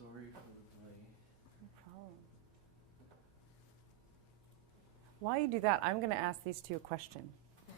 Sorry for the delay. No problem. While you do that, I'm going to ask these two a question.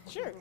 Sure.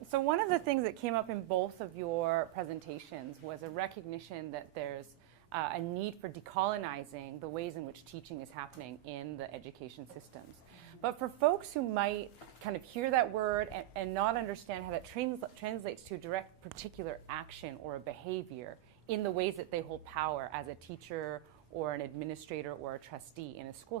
So one of the things that came up in both of your presentations was a recognition that there's a need for decolonizing the ways in which teaching is happening in the education systems. But for folks who might kind of hear that word and not understand how that translates to a direct particular action or a behavior in the ways that they hold power as a teacher or an administrator or a trustee in a school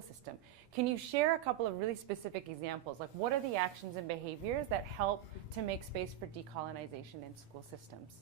system, can you share a couple of really specific examples? Like, what are the actions and behaviors that help to make space for decolonization in school systems?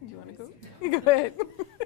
Do you want to go? Go ahead.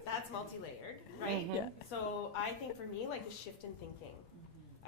That's multi-layered, right? Mm-hmm. Yeah. So I think for me, like a shift in thinking.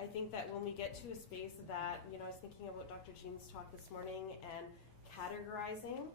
I think that when we get to a space that, I was thinking about Dr. Jean's talk this morning and categorizing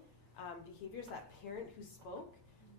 behaviors, that parent who spoke,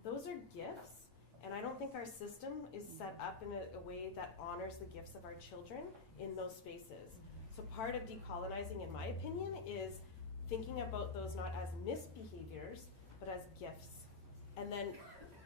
those are gifts. And I don't think our system is set up in a way that honors the gifts of our children in those spaces. So part of decolonizing, in my opinion, is thinking about those not as misbehaviors, but as gifts. And then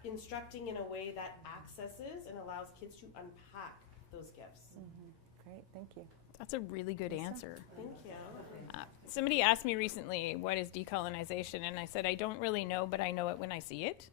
instructing in a way that accesses and allows kids to unpack those gifts. Mm-hmm. Great, thank you. That's a really good answer. Thank you. Somebody asked me recently, what is decolonization? And I said, I don't really know, but I know it when I see it.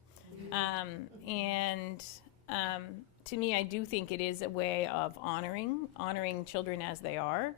To me, I do think it is a way of honoring children as they are.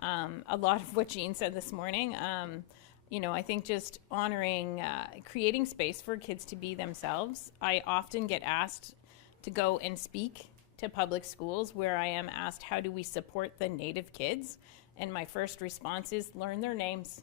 A lot of what Jean said this morning, I think just honoring, creating space for kids to be themselves. I often get asked to go and speak to public schools where I am asked, how do we support the Native kids? And my first response is, learn their names.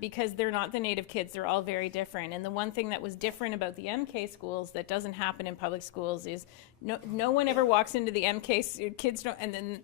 Because they're not the Native kids, they're all very different. And the one thing that was different about the MK schools that doesn't happen in public schools is no one ever walks into the MK kids, and then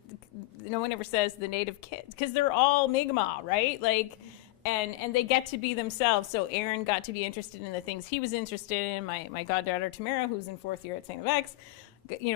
no one ever says the Native kids, because they're all Mi'kmaq, right? Like, and they get to be themselves. So Aaron got to be interested in the things he was interested in. My goddaughter Tamara, who's in 4th year at St. FX,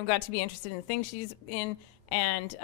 got to be interested in the things she's in. And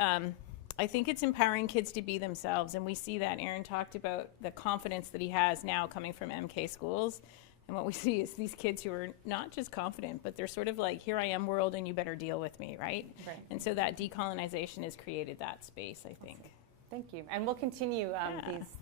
I think it's empowering kids to be themselves, and we see that. Aaron talked about the confidence that he has now coming from MK schools, and what we see is these kids who are not just confident, but they're sort of like, here I am world, and you better deal with me, right? Right. And so that decolonization has created that space, I think. Thank you. And we'll continue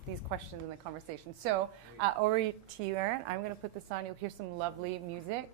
these questions in the conversation. So over to you, Aaron. I'm going to put this on. You'll hear some lovely music.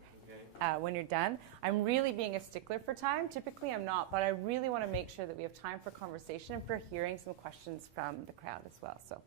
When you're done. I'm really being a stickler for time. Typically I'm not, but I really want to make sure that we have time for conversation and for hearing some questions from the crowd as well. So,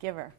give her.